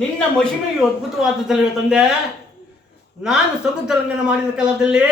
ನಿನ್ನ ಮಹಿಮೆಯು ಅದ್ಭುತವಾದದಲ್ಲಿವೆ ತಂದೆ. ನಾನು ಸಮುದ್ರಲಂಘನ ಮಾಡಿದ ಕಾಲದಲ್ಲಿ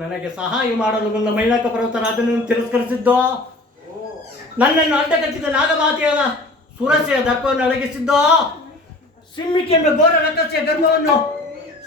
ನನಗೆ ಸಹಾಯ ಮಾಡಲು ಬಂದ ಮೈನಾಕ ಪರ್ವತರಾಜನನ್ನು ತಿರಸ್ಕರಿಸಿದ್ದೋ, ನನ್ನನ್ನು ಅಡ್ಡಗಟ್ಟಿದ ನಾಗಮಾತೆಯಾದ ಸುರಸೆಯ ದರ್ಪವನ್ನು ಅಡಗಿಸಿದ್ದೋ, ಸಿಂಹಿಕೆಂಬ ಘೋರ ರಕ್ಕಸೆಯ ಗರ್ಭವನ್ನು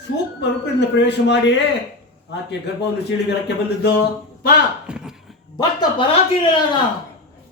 ಸೂಕ್ಷ್ಮ ರೂಪದಿಂದ ಪ್ರವೇಶ ಮಾಡಿ ಆಕೆಯ ಗರ್ಭವನ್ನು ಸೀಳಿಗರಕ್ಕೆ ಬಂದಿದ್ದು ಭಕ್ತ ಪರಾಧೀನರಾದ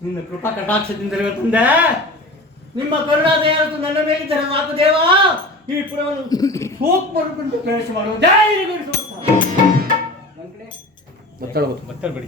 ನಿನ್ನ ಕೃಪಾ ಕಟಾಕ್ಷದಿಂದಲೇ ತಂದೆ. ನಿಮ್ಮ ಕರುಣಾದಯಾರತು ನನ್ನ ಮೇಲಿದ್ದರೆ ಸಾಕು ದೇವ, ಈ ಪುರವನ್ನು ಸೂಕ್ಷ್ಮ ರೂಪದಿಂದ ಪ್ರವೇಶ ಮಾಡುವ ಮತ್ತಳ್ಬೇಡಿ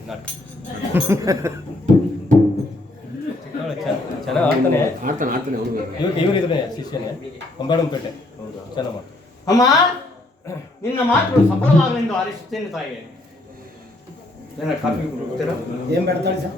ಚೆನ್ನಾಗಿ ಆಡ್ತಾನೆ ಇವರಿದ್ರೆ ಶಿಷ್ಯನೇ ಕಂಬಾಡಂಪೇಟೆ. ಚೆನ್ನಾಗಿ ಮಾಡಿ ಅಮ್ಮ, ನಿನ್ನ ಮಾತುಗಳು ಸಫಲವಾಗಲೆಂದು ಆಲಿಸುತ್ತೇನೆ ತಾಯಿಗೆ. ಕಾಫಿ ಕೊಡ್ತೀರಾ? ಏನ್ ಬೇಡ್ತಾಳೆ ಸರ್?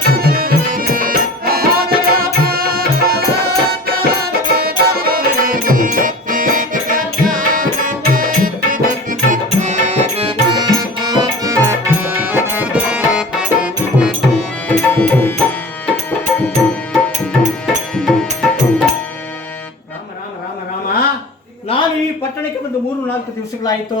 ನಾನು ಈ ಪಟ್ಟಣಕ್ಕೆ ಬಂದು 3-4 ದಿವಸಗಳಾಯಿತು.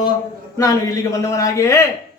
ನಾನು ಇಲ್ಲಿಗೆ ಬಂದವನಾಗಿ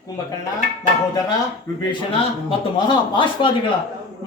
ಕುಂಭಕರ್ಣ, ಮಹೋದರ, ವಿಭೀಷಣ ಮತ್ತು ಮಹಾಪಾಶ್ವಾದಿಗಳ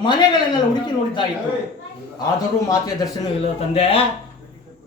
ಮನೆಗಳನ್ನೆಲ್ಲ ಹುಡುಕಿ ನೋಡಿದ್ದಾಯಿತು. ಆದರೂ ಮಾತೆಯ ದರ್ಶನವಿಲ್ಲ ತಂದೆ.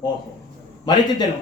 ಓಹೋ, ಮರೆತಿದ್ದೆನು.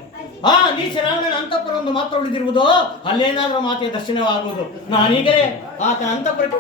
ನೀಚ ರಾವಣನ ಅಂತಃಪುರವನ್ನು ಮಾತ್ರ ಉಳಿದಿರುವುದು, ಅಲ್ಲೇನಾದ್ರೂ ಮಾತೆಯ ದರ್ಶನವಾಗುವುದು. ನಾನೀಗಲೇ ಆತನ ಅಂತಃಪುರಕ್ಕೆ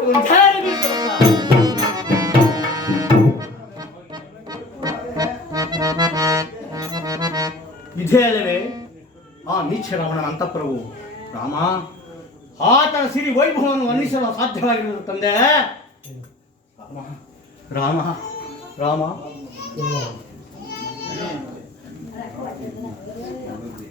ಇದೇ ಅಲ್ಲವೇ ಆ ನೀಚ ರಾವಣನ ಅಂತಃಪುರವು. ರಾಮ, ಆತನ ಸಿರಿ ವೈಭವವನ್ನು ವರ್ಣಿಸಲು ಸಾಧ್ಯವಾಗಿರುವುದು ತಂದೆ. ರಾಮ ರಾಮ ರಾಮ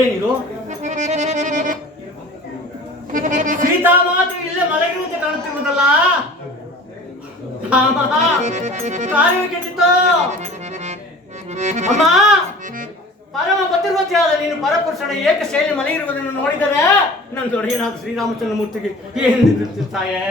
ಏನಿದು? ಸೀತಾಮಾತೆ ಇಲ್ಲೇ ಮಲಗಿರುವಂತೆ ಕಾಣುತ್ತಿರುವುದಲ್ಲ. ಕಾರ್ಯ ಕೆಟ್ಟಿತ್ತು. ಅಮ್ಮ, ಪರಮ ಭದ್ರವತಿಯಾದ ನೀನು ಪರಪುರುಷನ ಏಕ ಶೈಲಿ ಮಲಗಿರುವುದನ್ನು ನೋಡಿದರೆ ನನ್ನ ದೊಡ್ಡನಾದ ಶ್ರೀರಾಮಚಂದ್ರ ಮೂರ್ತಿಗೆ ಏನು ತಾಯೇ?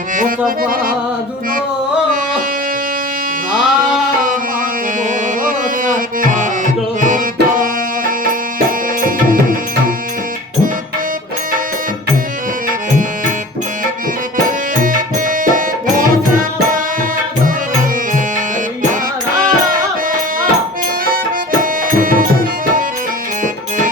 ರಾಮ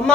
ಅಮ್ಮ,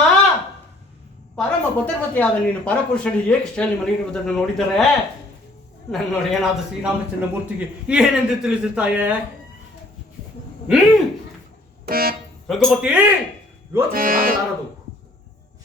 ಪರಮ ಭದ್ರವತಿಯಾದ ನೀನು ಪರಪುರುಷನಿಗೆ ಏಕಶ್ರೇಣಿ ಮನೆಯಿರುವುದನ್ನು ನೋಡಿದರೆ ನನ್ನೊಡೆಯನಾದ ಶ್ರೀರಾಮಚಂದ್ರ ಮೂರ್ತಿಗೆ ಏನೆಂದು ತಿಳಿಸುತ್ತಾಯೆ? ರಘುಪತಿ, ಯೋಚಿಸಲಾಗಲಾರದು.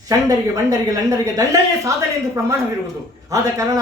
ಷಂಡರಿಗೆ ಬಂಡರಿಗೆ ಲಂಡರಿಗೆ ದಂಡನೆ ಸಾಧನೆ ಎಂದು ಪ್ರಮಾಣವಿರುವುದು. ಆದ ಕಾರಣ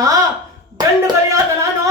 ಗಂಡು ಬಲಿಯಾದ ನಾನು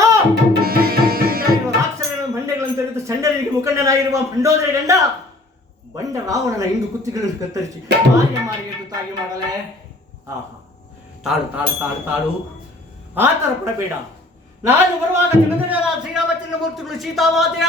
ರಾಕ್ಷಸರ ಮಂಡೆಗಳನ್ನು ತೆಗೆದು ಷಂಡರಿಗೆ ಮುಖಂಡನಾಗಿರುವ ಮಂಡೋದರ ಗಂಡ ಬಂಡ ರಾವಣನ ಹಿಂಡು ಕುತ್ತಿಗಳನ್ನು ಕತ್ತರಿಸಿ ಮಾರಿ ಎಂದು ತಾಗಿ ಮಾಡಲೇ. ಆಹಾ, ತಾಳು ತಾಳು ತಾಳು ತಾಳು, ಆ ಥರ ಪಡಬೇಡ. ನಾನು ಬರುವಾಗ ಜಗದನಾದ ಶ್ರೀರಾಮಚಂದ್ರ ಮೂರ್ತಿಗಳು ಸೀತಾಮಾತೆಯ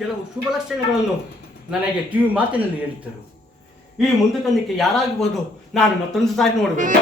ಕೆಲವು ಶುಭ ಲಕ್ಷಣಗಳನ್ನು ನನಗೆ ಟಿವಿ ಮಾತಿನಲ್ಲಿ ಹೇಳಿದ್ದರು. ಈ ಮುಂದಕ್ಕೆ ಯಾರಾಗಬಹುದು? ನಾನು ಮತ್ತೊಂದು ಸಾರಿ ನೋಡಬೇಕು.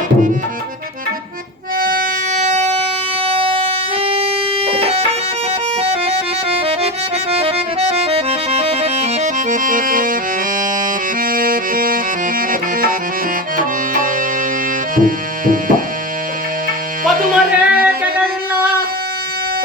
ಪದುಮರೇಖೆಗಳಿಲ್ಲ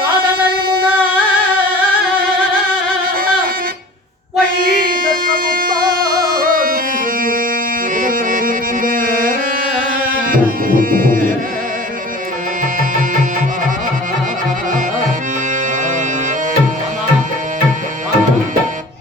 ಪಾದದಲ್ಲಿ ಮುನ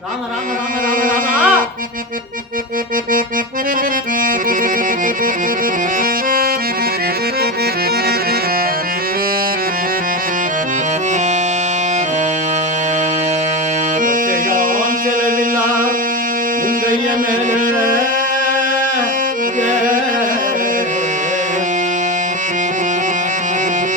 ರಾಮ ರಾಮ ರಾಮ ರಾಮ ರಾಮ. ಚೆಲವಿಲ್ಲ ಮುಂಗೈಯ ಮೇಲೆ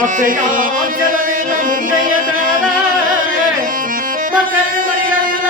ಮತ್ತೆ ಚೆಲವಿಲ್ಲ ಮುಂಗೈಯ ಮೇಲೆ ಮತ್ತೆ ಮಡಿಯಲ್ಲ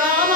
ರಾಮ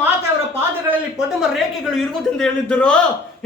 ಮಾತೆಯವರ ಪಾದಗಳಲ್ಲಿ ಪದ್ಮ ರೇಖೆಗಳು ಇರುವುದೆಂದು ಹೇಳಿದ್ದರು.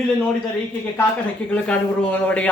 ಇಲ್ಲಿ ನೋಡಿದ ರೇಖೆಗೆ ಕಾಕ ರೆಕ್ಕೆಗಳು ಕಾಣುವ ಒಡೆಯ.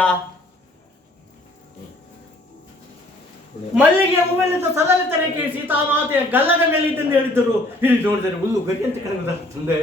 ಮಲ್ಲಿಗೆ ಹೂವಿನಿಂದ ಸದಲಿತ ರೇಖೆ ಸೀತಾಮಾತೆಯ ಗಲ್ಲದ ಮೇಲೆ ಇದ್ದೆಂದು ಹೇಳಿದ್ದರು. ಇಲ್ಲಿ ನೋಡಿದರೆ ಹುಲ್ಲು ಗರಿಯಂತೆ ಕಾಣುವುದಂತೆ.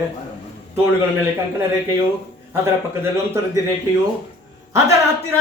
ತೋಳುಗಳ ಮೇಲೆ ಕಂಕಣ ರೇಖೆಯು, ಅದರ ಪಕ್ಕದಲ್ಲಿ ಒಂತರದ್ದಿ ರೇಖೆಯು, ಅದರ ಹತ್ತಿರ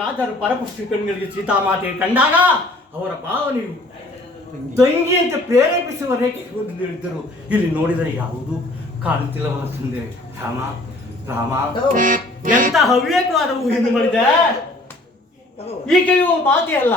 ರಾಜರು ಪರಪುಷ್ಟಿ ಕಣ್ಗಳಿಗೆ ಸೀತಾಮಾತೆ ಕಂಡಾಗ ಅವರ ಭಾವನೆಯು ತಂಗಿಯಂತೆ ಪ್ರೇರೇಪಿಸುವ ರೇಖೆ ಹೇಳಿದ್ದರು. ಇಲ್ಲಿ ನೋಡಿದರೆ ಯಾವುದು ಕಾಣುತ್ತಿಲ್ಲವಲ್ಲ ತಂದೆ. ರಾಮ ರಾಮ, ಎಂತ ಹವ್ಯಕವಾದ ಊಹೆಯನ್ನು ಮಾಡಿದೆ. ಈಕೆಯು ಮಾತೆಯಲ್ಲ,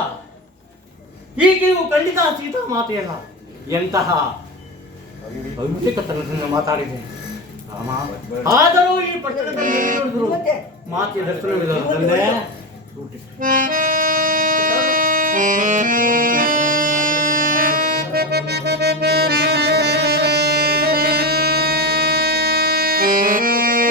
ಈಕೆಯು ಖಂಡಿತ ಸೀತಾ ಮಾತೆಯಲ್ಲ. ಎಂತಹ ಅವಿವೇಕತನದಿಂದ ಮಾತಾಡಿದೆ ರಾಮ. ಆದರೂ ಈ ಪಟ್ಟಣದಲ್ಲಿ ನೋಡಿದ್ರು ಮಾತೆಯ ದರ್ಶನವಿಲ್ಲ ತಂದೆ.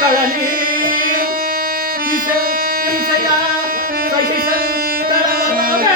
ಕಳಲಿ ಹಿಂಸೆಯ ಸಹಿಸಲು ತಡವಲಾಗ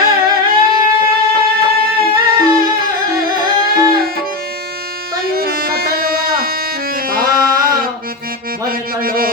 ತನ್ನುವ ಮರೆತಳೋ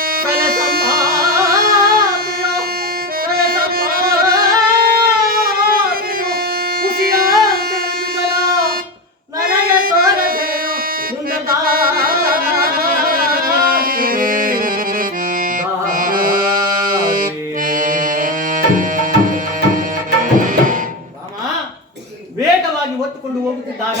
ವೇಗವಾಗಿ ಒತ್ತುಕೊಂಡು ಹೋಗುತ್ತಿದ್ದಾಗ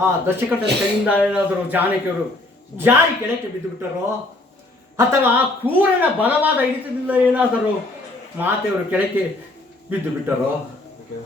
ಆ ದಶಕಟದ ಕೈಯಿಂದ ಏನಾದರೂ ಜಾನಕಿಯರು ಜಾರಿ ಕೆಳಕ್ಕೆ ಬಿದ್ದು ಬಿಟ್ಟರೋ, ಅಥವಾ ಕೂರನ ಬಲವಾದ ಹಿಡಿತದಿಂದ ಏನಾದರೂ ಮಾತೆಯವರು ಕೆಳಕ್ಕೆ ಬಿದ್ದು ಬಿಟ್ಟರೋ,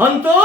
ಅಂತೂ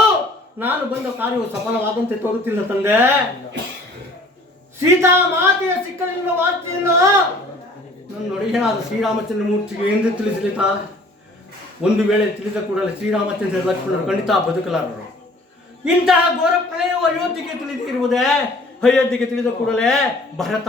ನಾನು ಬಂದ ಕಾರ್ಯವು ಸಫಲವಾದಂತೆ ತೋರುತ್ತಿಲ್ಲ ತಂದೆ. ಸೀತಾ ಮಾತೆಯ ಸಿಕ್ಕಲಿನ ವಾರ್ತೆಯನ್ನು ನನ್ನ ಒಡೆಯನಾದ ಶ್ರೀರಾಮಚಂದ್ರ ಮೂರ್ತಿಗೆ ಎಂದು ತಿಳಿಸಲಿತ. ಒಂದು ವೇಳೆ ತಿಳಿದ ಕೂಡಲೇ ಶ್ರೀರಾಮಚಂದ್ರ ಲಕ್ಷ್ಮಣರು ಖಂಡಿತ ಬದುಕಲಾರರು. ಇಂತಹ ಘೋರ ಪ್ರಳಯವು ಅಯೋಧ್ಯೆಗೆ ತಿಳಿದಿರುವುದೇ. ಅಯೋಧ್ಯೆಗೆ ತಿಳಿದ ಕೂಡಲೇ ಭರತ,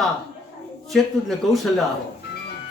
ಶತ್ರುಘ್ನ, ಕೌಶಲ್ಯ,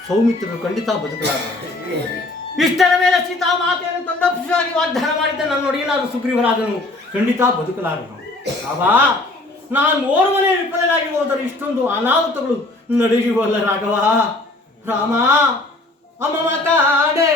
ಸೌಮಿತ್ರರು ಖಂಡಿತ ಬದುಕಲಾರರು. ಇಷ್ಟರ ಮೇಲೆ ಸೀತಾ ಮಾತೆಯನ್ನು ತಂದಪುಷವಾಗಿ ವಾಗ್ದಾನ ಮಾಡಿದ್ದ ನನ್ನ ಒಡೆಯನಾದ ಸುಗ್ರೀವರಾಜನು ಖಂಡಿತ ಬದುಕಲಾರನು. ರಾಘವ, ನಾನು ಓರ್ವನೇ ವಿಫಲನಾಗಿ ಹೋದರೆ ಇಷ್ಟೊಂದು ಅನಾಹುತಗಳು ನಡೆಯುವಲ್ಲ ರಾಘವ. ರಾಮ ಅಮ್ಮ ಮಾತಾಡೆ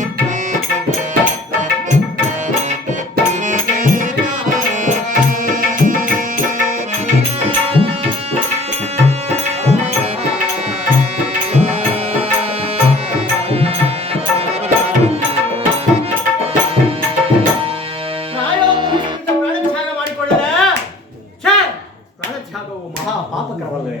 ಮಹಾಪಾಪಕರವಲ್ಲವೇ?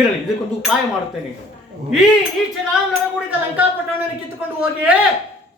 ಇರಲಿ, ಇದಕ್ಕೊಂದು ಉಪಾಯ ಮಾಡುತ್ತೇನೆ. ಈ ನೀಚ ರಾವಣನಗೂಡಿದ ಲಂಕಾಪಟ್ಟಣವನ್ನು ಕಿತ್ತುಕೊಂಡು ಹೋಗಿ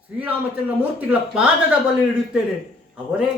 ಶ್ರೀರಾಮಚಂದ್ರ ಮೂರ್ತಿಗಳ ಪಾದದ ಬಳಿ ಇಡುತ್ತೇನೆ. ಅವರೇ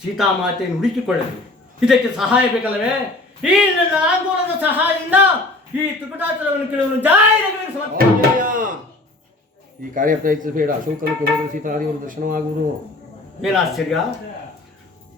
ಸೀತಾಮಾತೆಯನ್ನು ಹುಡುಕಿಕೊಳ್ಳಲಿ. ಇದಕ್ಕೆ ಸಹಾಯ ಬೇಕಲ್ಲವೇ? ಈ ನನ್ನ ಆಂದೋಲನದ ಸಹಾಯದಿಂದ ಈ ತುಕಟಾಚಲವನ್ನು ಕೇಳಲು ಈ ಕಾರ್ಯ ಪ್ರಯತ್ನಿಸಬೇಡ. ಅಶೋಕನಕ್ಕೆ ಹೋದರೆ ಸೀತಾದೇವಿಯ ದರ್ಶನವಾಗುವುದು. ಏನಾಶ್ಚರ್ಯ!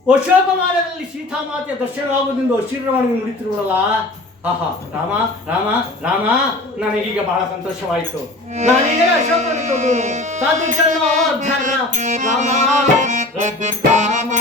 ಅಶೋಕಮಾಲದಲ್ಲಿ ಸೀತಾಮಾತೆಯ ದರ್ಶನವಾಗುವುದೆಂದು ಅಶೀರ್ವಾಣಿ ನುಡಿತಿರುವಲ್ಲ. ಆಹಾ, ರಾಮ ರಾಮ ರಾಮ, ನನಗೀಗ ಬಹಳ ಸಂತೋಷವಾಯಿತು. ನಾನೀಗ ಅಶೋಕನಿಗೆ ಹೋಗುವುದು. Rama Rama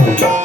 Thank you.